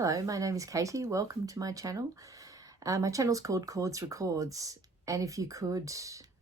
Hello, my name is Katie. Welcome to my channel. My channel's called Chords Records, and if you could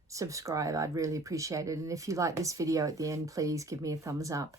subscribe, I'd really appreciate it. And if you like this video at the end, please give me a thumbs up.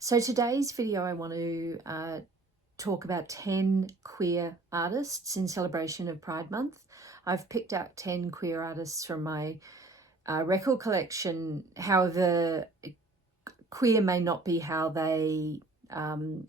So today's video, I want to talk about 10 queer artists in celebration of Pride Month. I've picked out 10 queer artists from my record collection. However, queer may not be how they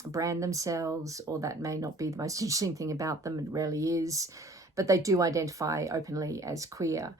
brand themselves, or that may not be the most interesting thing about them. It rarely is, but they do identify openly as queer,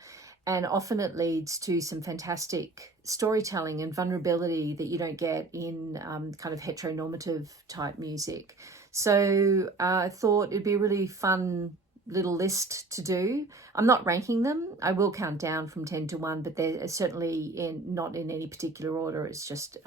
and often it leads to some fantastic storytelling and vulnerability that you don't get in kind of heteronormative type music. So I thought it'd be a really fun little list to do. I'm not ranking them. I will count down from 10 to 1, but they're certainly not in any particular order. It's just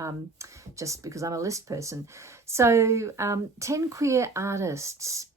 because I'm a list person. So 10 queer artists.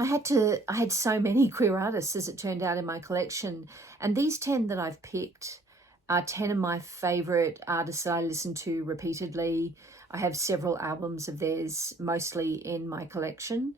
I had so many queer artists, as it turned out, in my collection, and these 10 that I've picked are 10 of my favorite artists that I listen to repeatedly. I have several albums of theirs, mostly in my collection.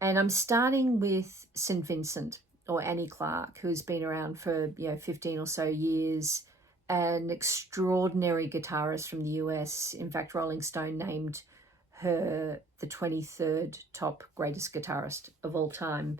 And I'm starting with St. Vincent, or Annie Clark, who's been around for 15 or so years, an extraordinary guitarist from the US. In fact, Rolling Stone named her the 23rd top greatest guitarist of all time.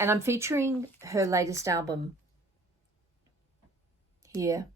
And I'm featuring her latest album here,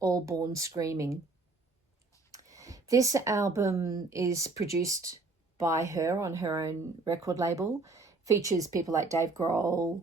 All Born Screaming. This album is produced by her on her own record label, features people like Dave Grohl,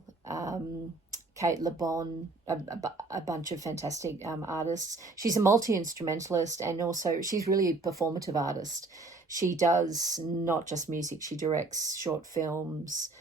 Kate Le Bon, a bunch of fantastic artists. She's a multi-instrumentalist, and also she's really a performative artist. She does not just music, she directs short films.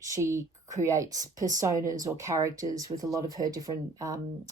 She creates personas or characters with a lot of her different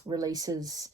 releases.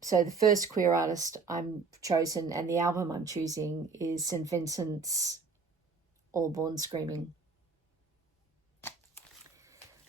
So the first queer artist I'm chosen, and the album I'm choosing, is St. Vincent's All Born Screaming.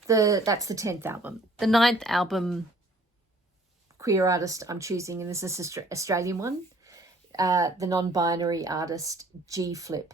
That's the 10th album. The 9th album queer artist I'm choosing, and this is an Australian one, the non-binary artist G-Flip.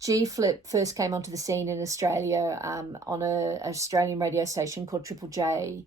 G-Flip first came onto the scene in Australia on an Australian radio station called Triple J,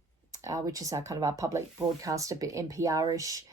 which is our public broadcaster, a bit NPR-ish,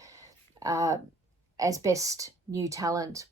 as best new talent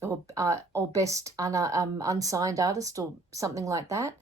or best unsigned artist or something like that.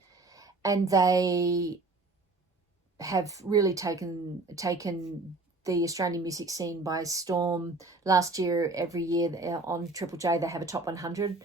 And they have really taken the Australian music scene by storm. Last year, every year on Triple J, they have a top 100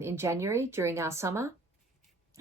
in January during our summer.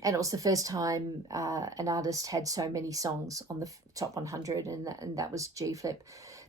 And it was the first time an artist had so many songs on the top 100, and that was G-Flip.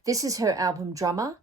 This is her album Drummer.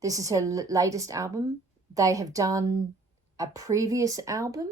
This is her latest album. They have done a previous album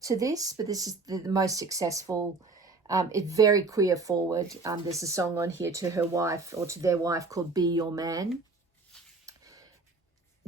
to this, but this is the most successful. It's very queer forward. There's a song on here to her wife, or to their wife, called Be Your Man.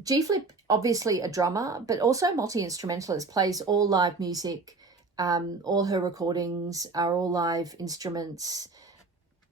G-Flip, obviously a drummer, but also multi-instrumentalist, plays all live music. All her recordings are all live instruments,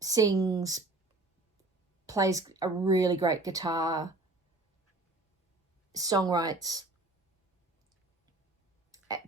sings, plays a really great guitar, songwrites,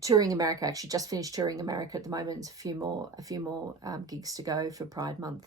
touring America. Actually just finished touring America at the moment. There's a few more gigs to go for Pride Month.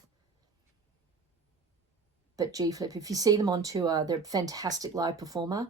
But G-Flip, if you see them on tour, they're a fantastic live performer.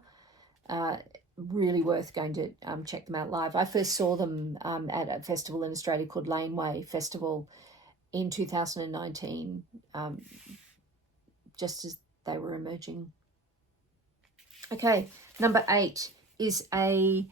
Really worth going to check them out live. I first saw them at a festival in Australia called Laneway Festival in 2019, just as they were emerging. Okay, number 8 is I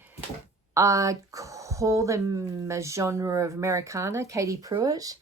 call them a genre of Americana, Katie Pruitt.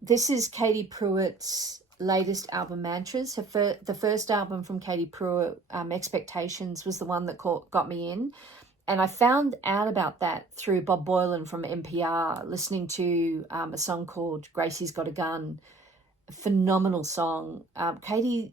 This is Katie Pruitt's latest album, Mantras. The first album from Katie Pruitt, Expectations, was the one that got me in, and I found out about that through Bob Boylan from NPR, listening to a song called Gracie's Got a Gun. A phenomenal song. Katie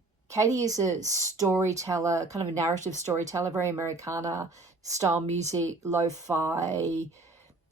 is a storyteller, kind of a narrative storyteller, very Americana style music, lo-fi,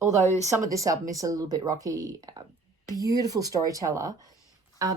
although some of this album is a little bit rocky. Beautiful storyteller.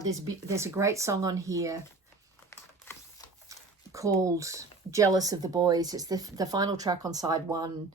There's a great song on here called Jealous of the Boys. It's the final track on side one,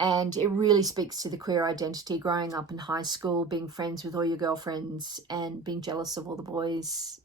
and it really speaks to the queer identity, growing up in high school, being friends with all your girlfriends and being jealous of all the boys,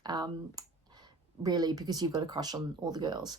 really, because you've got a crush on all the girls.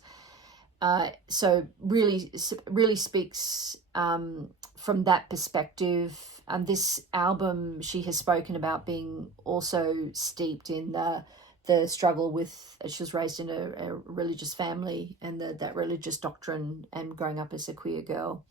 So really speaks from that perspective. And this album, she has spoken about being also steeped in the struggle with, she was raised in a religious family, and that religious doctrine, and growing up as a queer girl.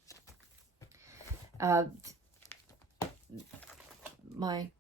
My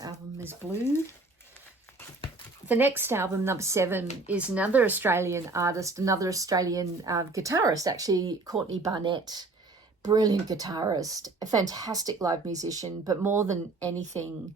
album is blue. The next album, number 7, is another Australian artist, another Australian guitarist, actually, Courtney Barnett. Brilliant guitarist, a fantastic live musician, but more than anything,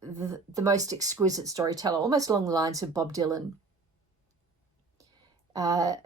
the most exquisite storyteller, almost along the lines of Bob Dylan. Her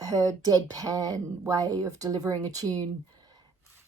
deadpan way of delivering a tune.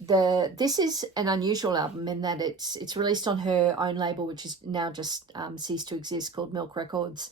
This is an unusual album in that it's released on her own label, which is now just ceased to exist, called Milk Records,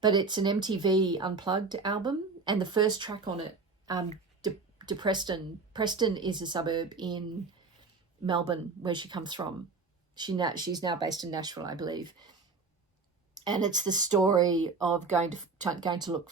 but it's an MTV Unplugged album, and the first track on it, De Preston. Preston is a suburb in Melbourne where she comes from. She's now based in Nashville, I believe, and it's the story of going to look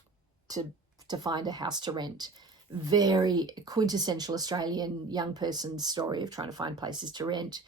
to find a house to rent. Very quintessential Australian young person's story of trying to find places to rent,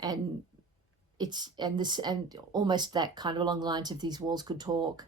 and almost that kind of along the lines of These Walls Could Talk,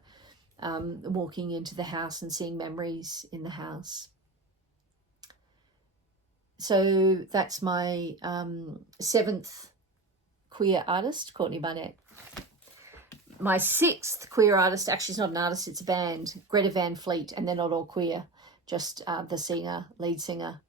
walking into the house and seeing memories in the house. So that's my 7th queer artist, Courtney Barnett. My 6th queer artist, actually it's not an artist, it's a band, Greta Van Fleet, and they're not all queer. Just the lead singer,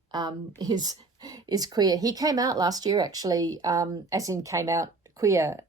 is queer. He came out last year, actually, as in came out queer,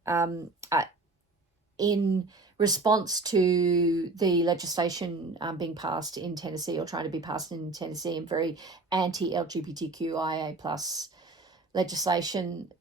in response to the legislation being passed in Tennessee, or trying to be passed in Tennessee, and very anti-LGBTQIA plus legislation.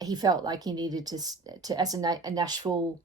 He felt like he needed to as a Nashville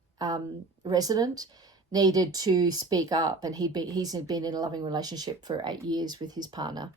resident, needed to speak up, and he's been in a loving relationship for 8 years with his partner.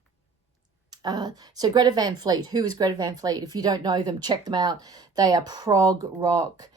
So Greta Van Fleet. Who is Greta Van Fleet? If you don't know them, check them out. They are prog rock,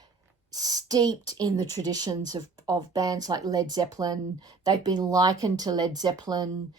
steeped in the traditions of bands like Led Zeppelin. They've been likened to Led Zeppelin,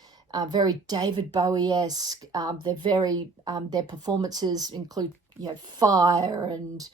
very David Bowie-esque. Their performances include fire and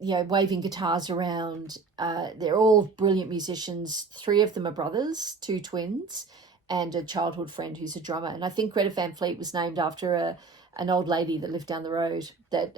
waving guitars around. They're all brilliant musicians. 3 of them are brothers, 2 twins, and a childhood friend who's a drummer. And I think Greta Van Fleet was named after an old lady that lived down the road that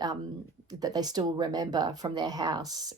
they still remember from their house.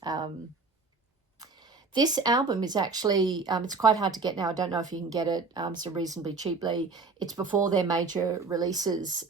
This album is actually, it's quite hard to get now. I don't know if you can get it so reasonably cheaply. It's before their major releases.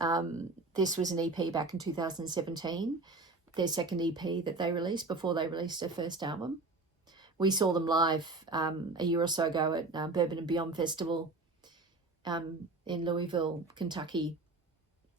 This was an EP back in 2017. Their second EP that they released before they released their first album. We saw them live a year or so ago at Bourbon and Beyond Festival in Louisville, Kentucky.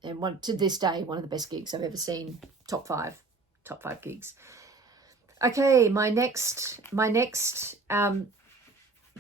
And to this day, one of the best gigs I've ever seen. Top five gigs. Okay, my next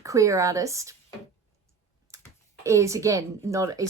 queer artist is a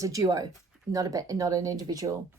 duo, not an individual.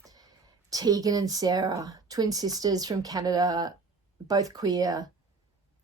Tegan and Sarah, twin sisters from Canada, both queer,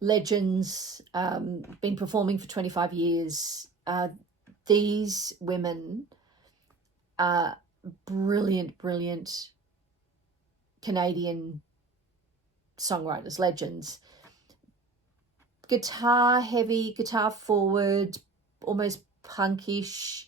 legends, been performing for 25 years. These women are brilliant Canadian songwriters, legends. Guitar heavy, guitar forward, almost punkish,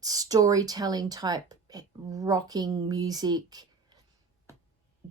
storytelling type rocking music.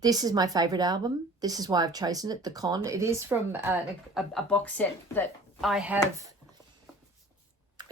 This is my favorite album. This is why I've chosen it, The Con. It is from a box set that I have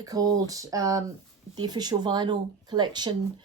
called the Official Vinyl Collection.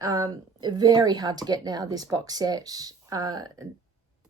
Very hard to get now, this box set,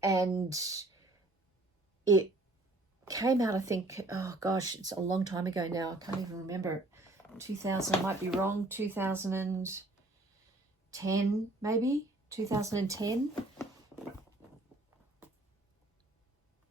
and it came out, I think, oh gosh, it's a long time ago now, I can't even remember. 2000, I might be wrong, 2010 maybe, 2010.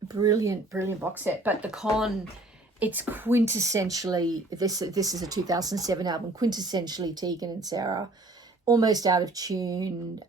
Brilliant box set. But The Con it's quintessentially, this is a 2007 album, quintessentially Tegan and Sara, almost out of tune.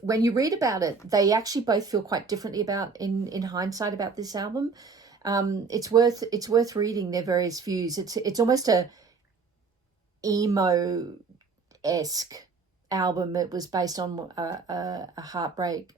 When you read about it, they actually both feel quite differently about in hindsight about this album. It's worth reading their various views. It's almost a emo-esque album. It was based on a heartbreak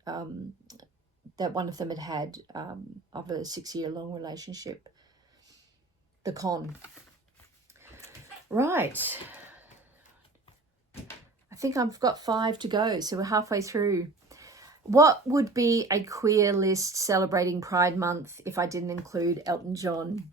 that one of them had of a 6-year-long relationship. The Con. Right. I think I've got 5 to go, so we're halfway through. What would be a queer list celebrating Pride Month if I didn't include Elton John?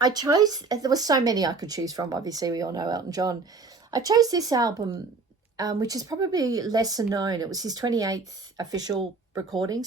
There were so many I could choose from. Obviously, we all know Elton John. I chose this album, which is probably lesser known. It was his 28th official recording,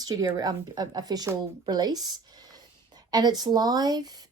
official release. And it's live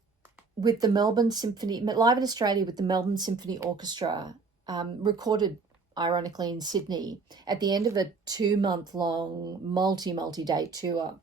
with the Melbourne Symphony, live in Australia with the Melbourne Symphony Orchestra, recorded ironically in Sydney at the end of a 2-month-long multi-day tour.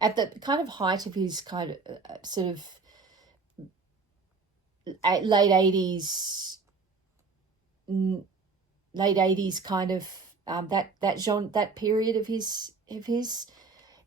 At the kind of height of his kind of sort of late 80s kind of that period of his.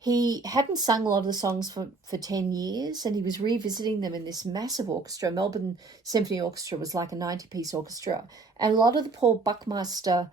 He hadn't sung a lot of the songs for 10 years, and he was revisiting them in this massive orchestra. Melbourne Symphony Orchestra was like a 90-piece orchestra, and a lot of the Paul Buckmaster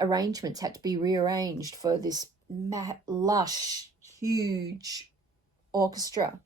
arrangements had to be rearranged for this lush, huge orchestra.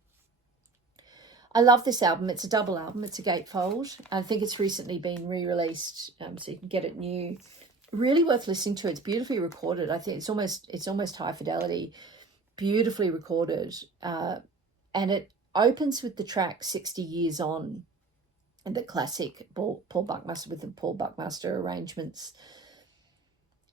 I love this album. It's a double album. It's a gatefold. I think it's recently been re-released, so you can get it new. Really worth listening to. It's beautifully recorded. I think it's almost high fidelity, beautifully recorded, and it opens with the track 60 Years On, and the classic Paul Buckmaster with the Paul Buckmaster arrangements.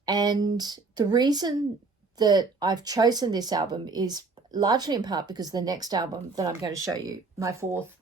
And the reason that I've chosen this album is largely in part because the next album that I'm going to show you, my fourth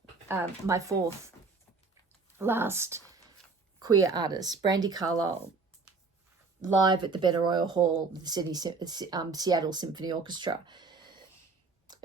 last queer artist, Brandi Carlile, live at the Benaroya Hall, the Seattle Symphony Orchestra.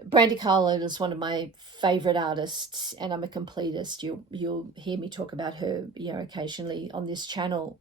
Brandi Carlile is one of my favourite artists, and I'm a completist. You'll hear me talk about her, occasionally on this channel.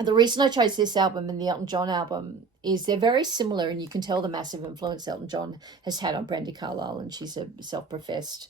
And the reason I chose this album and the Elton John album is they're very similar, and you can tell the massive influence Elton John has had on Brandi Carlile, and she's a self-professed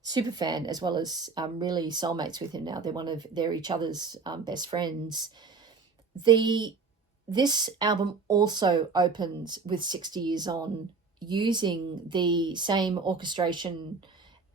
super fan, as well as really soulmates with him now. They're each other's best friends. This album also opens with 60 Years On, using the same orchestration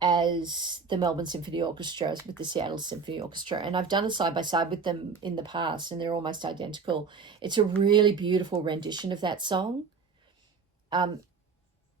as the Melbourne Symphony Orchestra, with the Seattle Symphony Orchestra, and I've done a side-by-side with them in the past, and they're almost identical. It's a really beautiful rendition of that song.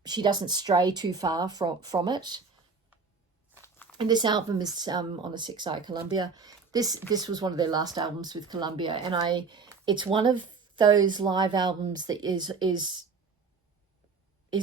She doesn't stray too far from it. And this album is on a 6i Columbia. This was one of their last albums with Columbia, and it's one of those live albums that is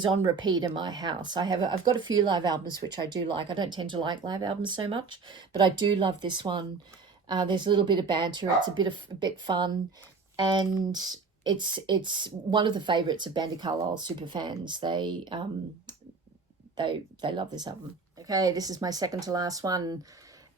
on repeat in my house. I've got a few live albums which I do like. I don't tend to like live albums so much, but I do love this one. There's a little bit of banter. It's a bit fun, and it's one of the favorites of Brandi Carlile super fans. They love this album. Okay, this is my second to last one.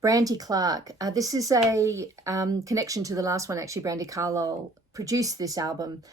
Brandi Clark. This is a connection to the last one, actually. Brandi Carlile produced this album.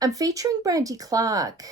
I'm featuring Brandi Clark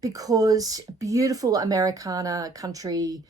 because beautiful Americana country.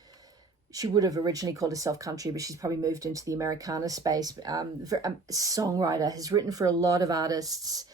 She would have originally called herself country, but she's probably moved into the Americana space. Songwriter, has written for a lot of artists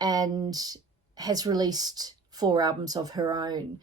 and has released 4 albums of her own.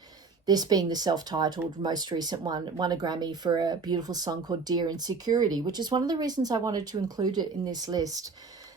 This being the self-titled most recent one, won a Grammy for a beautiful song called Dear Insecurity, which is one of the reasons I wanted to include it in this list.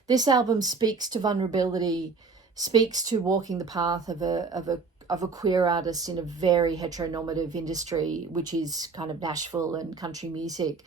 This album speaks to vulnerability, speaks to walking the path of a queer artist in a very heteronormative industry, which is kind of Nashville and country music.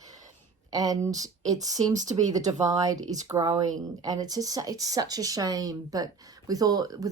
And it seems to be the divide is growing, and it's such a shame. But with a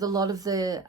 lot of the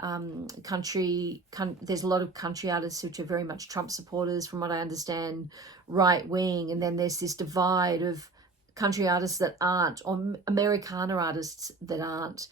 there's a lot of country artists which are very much Trump supporters, from what I understand, right wing, and then there's this divide of country artists that aren't, or Americana artists that aren't.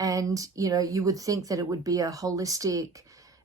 And you would think that it would be a holistic,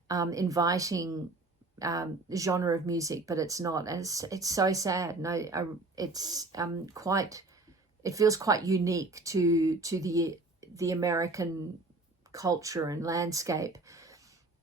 inviting genre of music, but it's not, and it's so sad. No, it's it feels quite unique to the American culture and landscape.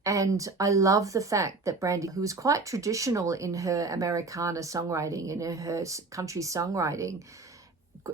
And I love the fact that Brandy, who was quite traditional in her Americana songwriting and in her country songwriting,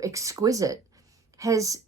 exquisite, has,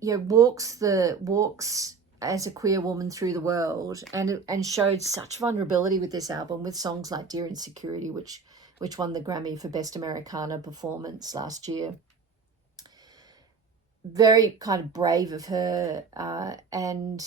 you know, walks as a queer woman through the world, and showed such vulnerability with this album, with songs like Dear Insecurity, which won the Grammy for Best Americana Performance last year. Very kind of brave of her, and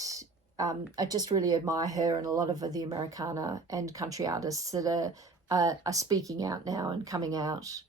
I just really admire her and a lot of the Americana and country artists that are speaking out now and coming out.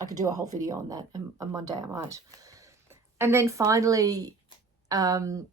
I could do a whole video on that, and one day I might. And then finally, a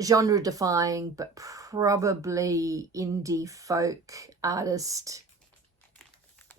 genre-defying but probably indie folk artist,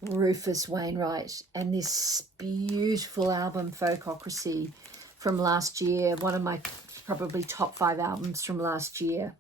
Rufus Wainwright, and this beautiful album, Folkocracy, from last year, one of my probably top 5 albums from last year,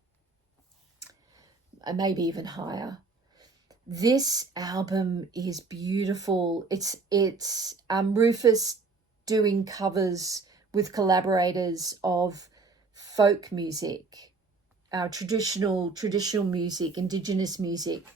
maybe even higher. This album is beautiful. It's Rufus doing covers with collaborators of folk music, traditional music, indigenous music.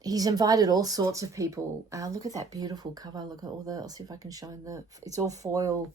He's invited all sorts of people. Look at that beautiful cover. Look at all the, I'll see if I can shine it's all foil,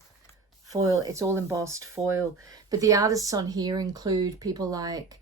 it's all embossed foil. But the artists on here include people like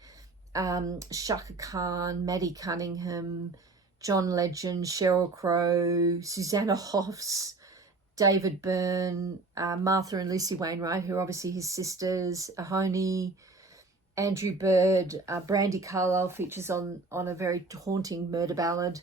Shaka Khan, Maddie Cunningham, John Legend, Sheryl Crow, Susanna Hoffs, David Byrne, Martha and Lucy Wainwright, who are obviously his sisters, Ahoni, Andrew Bird, Brandi Carlile features on a very haunting murder ballad.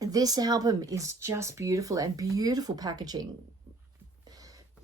This album is just beautiful, and beautiful packaging.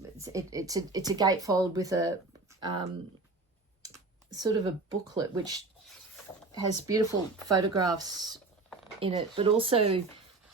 It's a gatefold with a sort of a booklet which has beautiful photographs in it, but also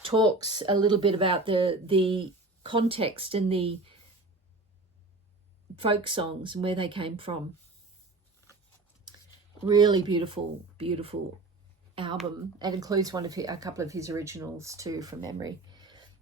talks a little bit about the context and the folk songs and where they came from. Really beautiful album. It includes a couple of his originals too, from memory.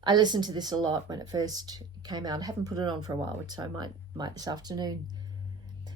I listened to this a lot when it first came out. I haven't put it on for a while, so I might this afternoon.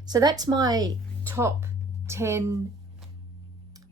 So that's my top 10,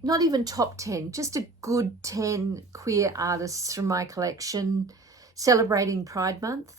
not even top 10, just a good 10 queer artists from my collection celebrating Pride Month.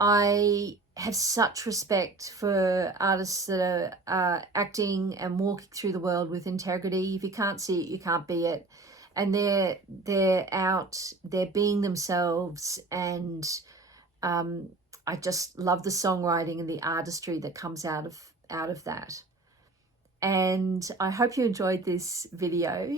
I have such respect for artists that are acting and walking through the world with integrity. If you can't see it, you can't be it. And they're out, they're being themselves, and I just love the songwriting and the artistry that comes out of that. And I hope you enjoyed this video.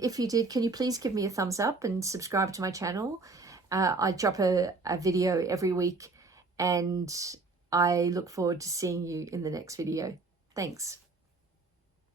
If you did, can you please give me a thumbs up and subscribe to my channel? I drop a video every week, and I look forward to seeing you in the next video. Thanks.